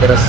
Terrace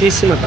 తీస్తున్నట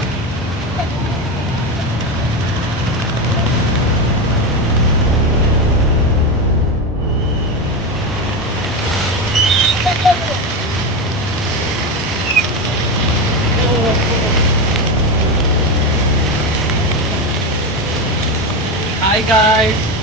Hi guys.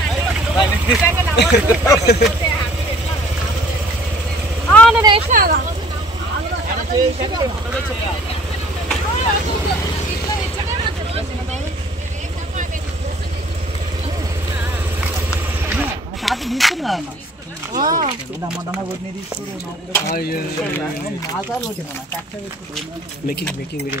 Making video.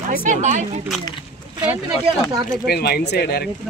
Wine say direct.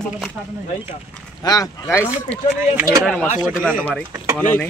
Guys, heroine మస్తు కొట్టిందంట మరి మనోని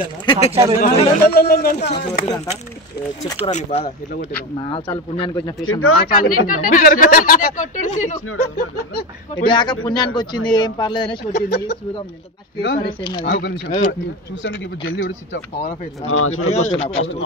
చెప్పురా నీ బాధ ఎట్లా కొట్టిందో నా చాలా పుణ్యానికి వచ్చిన ఫేస్ పుణ్యానికి వచ్చింది ఏం పర్లేదు అనేసి కొట్టింది చూద్దాం చూసాను ఇప్పుడు జల్దీ కూడా స్విచ్ పవర్ ఆఫ్ అవుతుంది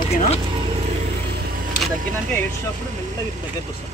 ఓకేనా తగ్గినాక ఏడ్చినప్పుడు మెల్లగా దగ్గరకు వస్తాం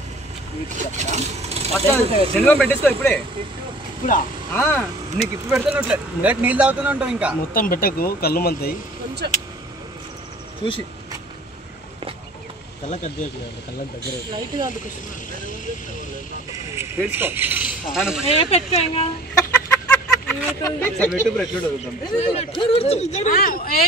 పెట్టేసుకో ఇప్పుడే నీకు ఇప్పుడు పెడతాను నీళ్ళు తాగుతూనే ఉంటాం ఇంకా మొత్తం పెట్టకు కళ్ళు మంతాయి చూసి కళ్ళ కట్ చేయట్లేదు కళ్ళ దగ్గర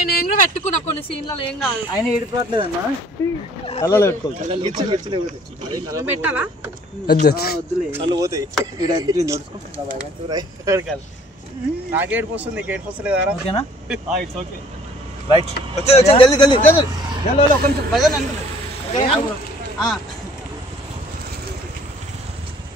నేను పెట్టుకున్నా కొన్ని సీన్లలో ఏం కాదు ఆయన ఏడిపోవట్లేదన్నా కళ్ళలో పెట్టుకోవాలి పెట్టాలా నాకు ఏడిపోస్తుంది నీకు ఏడిపోస్తలేదా ఓకేనా రైట్ వచ్చే జల్దీ జల్దీ కొంచెం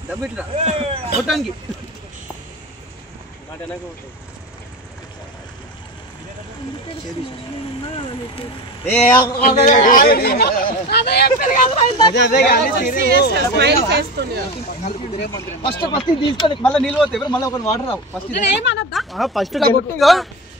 దబ్బిట్రా కొట్టానికి ఫస్ట్ తీసుకోండి మళ్ళీ నీళ్ళు పోతే మళ్ళీ ఒక వాటర్ రావు ఫస్ట్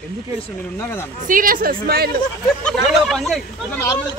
ఎందుకు ఏడుస్తుంది నేను ఉన్నా కదా సీరియస్ స్మైల్ పని చేయి నార్మల్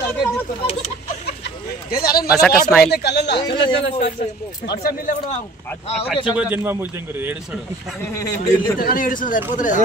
స్మైల్ ఏడుస్తుంది సరిపోతలేదు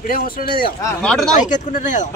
ఇదేం అవసరం లేదు ఎత్తుకుంటున్నాయి కదా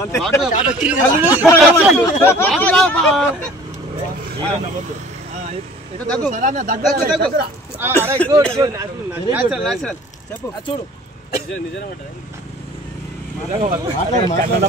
చూడు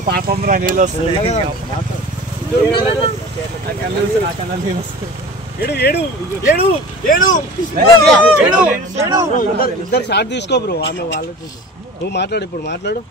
పాపం రా నీళ్ళు వస్తుంది ఇద్దరు షార్ట్ తీసుకో బ్రో ఆమె వాళ్ళకి నువ్వు మాట్లాడు ఇప్పుడు మాట్లాడు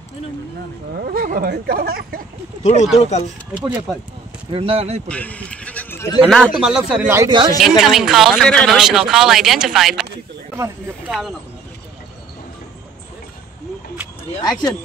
తుడు కల్ ఇప్పుడు చెప్పాలి నేను ఉన్నా కానీ ఇప్పుడు మళ్ళీ ఒకసారి లైట్ గా Incoming call from promotional call identified. Action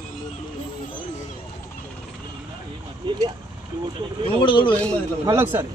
నువ్వు కూడా చూడు ఏం కాదు మళ్ళీ ఒకసారి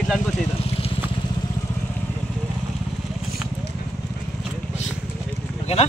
ఇట్లా అనుకోవచ్చు ఓకేనా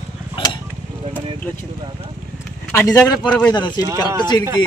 నిజంగానే పొరపోయిందన్న సీన్ కరెక్ట్ సీన్కి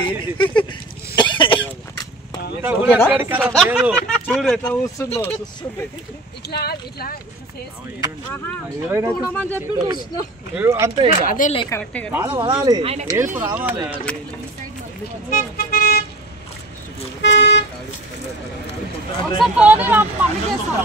చూడు ఎట్లా కూర్చుందో చూస్తుంది అంతే అదేలే కరెక్టే ఏడుపు రావాలి ఒకసారి ఫోన్ మమ్మీ చేస్తాను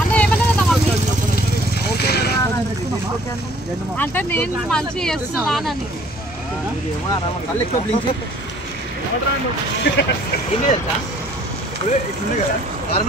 అన్న ఏమన్నా మమ్మీ అంటే నేను మంచి చేస్తున్నానని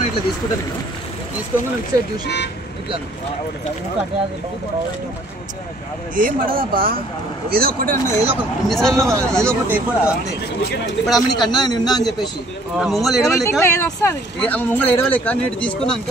ఇట్లా తీసుకుంటాను నేను తీసుకోగా ఇటు సైడ్ చూసి ఇట్లా ఏం పడదబ్బా ఏదో ఒకటి అన్న ఏదో ఒక ఎన్నిసార్లు ఏదో ఒకటి అయిపోతుంది అంతే ఇప్పుడు ఆమె నీకు అన్నా నేను ఉన్నా అని చెప్పేసి ముంగలు ఎడవలేక ఆమె ముంగలు ఎడవలేక నేను తీసుకున్నాక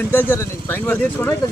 ఇంటెలిజర్ పైన తీసుకున్నా ఇట్లా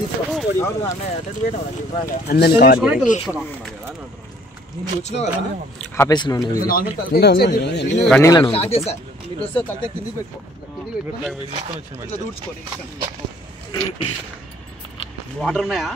వాటర్ ఉన్నాయా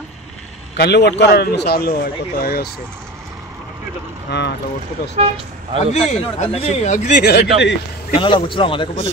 కళ్ళు కొట్టుకోరా సార్లు వస్తాయి అట్లా కొట్టుకుంటూ వస్తాయి కళ్ళలో కూర్చున్నామా లేకపోతే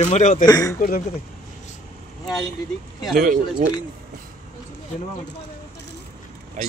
ఏమరే అవుతాయి ఇంకోటి దొరుకుతాయి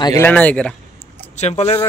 అఖిలన్న దగ్గర చెంపలేదు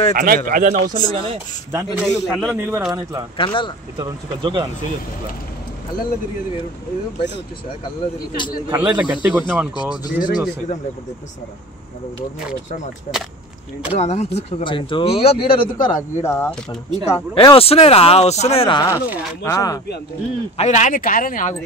అదని అవసరం లేదు కానీ దాంట్లో నీళ్ళు కళ్ళలో నీళ్ళు రాదా ఇట్లా కళ్ళల్లో ఇట్లా రెండు జోక సేవ్ చేస్తాను ఇట్లా కళ్ళల్లో తిరిగేది వేరు బయట వచ్చేస్తా కళ్ళలో తిరిగి కళ్ళ ఇట్లా గట్టి కొట్టినాం అనుకో లేకపోతే తెప్పిస్తారా రోడ్ మీద వచ్చా మర్చిపోయాను గీడ రుద్దుకోరా గీడ వస్తున్నాయిరా అవి రాని కారని ఆగు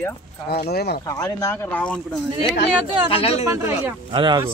నువ్వేమన్నా కారి నాక రావనుకున్నాను అదే ఆగు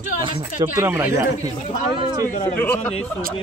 చెప్తున్నాం అయ్యా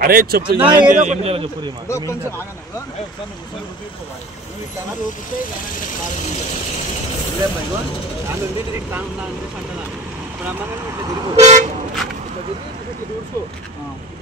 అరే చెప్పు చెప్పు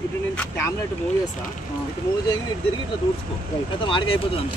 ఇటు నేను కెమెరా ఇటు మూవ్ చేస్తా ఇటు మూవ్ చేయగా ఇటు తిరిగి ఇట్లా దూర్చుకో అయితే మాడికి అయిపోతుంది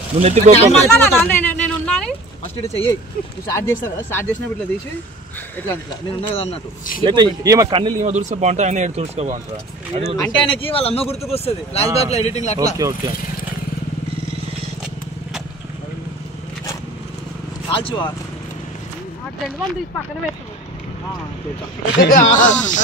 ఫస్ట్ ఇటు చెయ్యి స్టార్ట్ చేస్తా కదా స్టార్ట్ చేసినప్పుడు ఇట్లా తీసి ఇట్లా ఇట్లా నేను ఉన్నా కదా అన్నట్టు ఈమె కన్నీళ్ళు ఈమె దుడిస్తే బాగుంటుంది ఆయన తుడుచుకో బాగుంటుందా అంటే ఆయనకి వాళ్ళ అమ్మ గుర్తుకు వస్తుంది ఫ్లాష్ బ్యాక్ లో ఎడిటింగ్ అట్లా ఓకే కాల్చువా పక్కన పెట్టు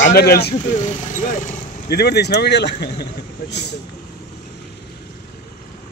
అందరు తెలుసు ఇది కూడా తీసిన వీడియోలో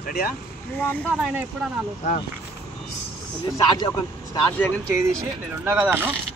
రెడీయా నువ్వు అంతా ఆయన ఎప్పుడు అనాలి స్టార్ట్ చేయగానే చేయి తీసి నేను ఉన్నా కదా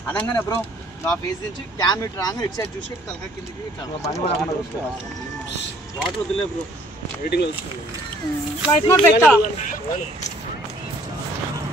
అనగానే బ్రో నా ఫేస్ నుంచి క్యామ్ ఇటు రాగా ఇటు సైడ్ చూసి తలక కిందికి వాటర్ వద్దులే బ్రో ఎడిటింగ్ లో లైట్ మోడ్ పెట్టా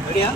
రెడీయా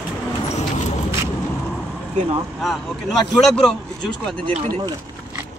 ఓకే నువ్వు అటు చూడకు బ్రో ఇది చూసుకో అంతే చెప్పింది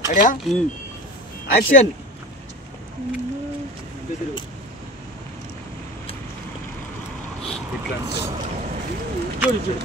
రెడీయా యాక్షన్ ఇట్లా చూడు చూడు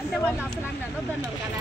అంటే వాళ్ళు అసలు అనొద్దన్నారు కదా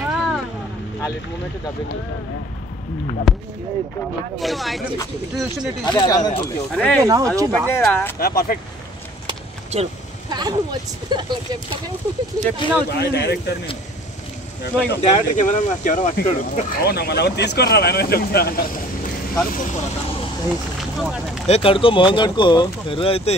కడుకో మొహం కడుకో ఎర్ర అయితే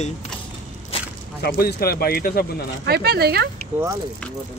సబ్బు తీసుకురా బయట సబ్బు ఉందన్నా అయిపోయింది ఇక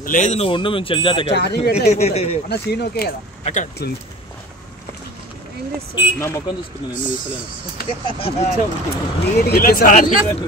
లేదు నువ్వు ఉండు మేము చెల్లి జాత సీన్ ఓకే కదా అక్క నా ముఖం చూసుకున్నాను ఎందుకు చూస్తలేను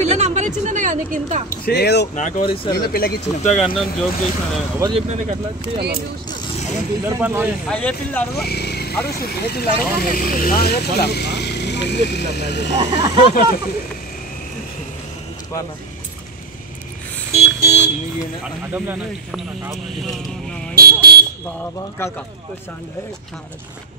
పిల్ల నంబర్ ఇచ్చిందనే కదా నీకు ఇంత నాకు ఎవరు ఇస్తారు పిల్లకి కొత్తగా అన్నం జోక్ చేసిన ఎవరు చెప్పినా నీకు అట్లా చేయాలి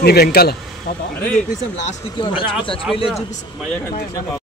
నీ వెంకాల లాస్ట్ కి చచ్చిపోయి చూపిస్తాం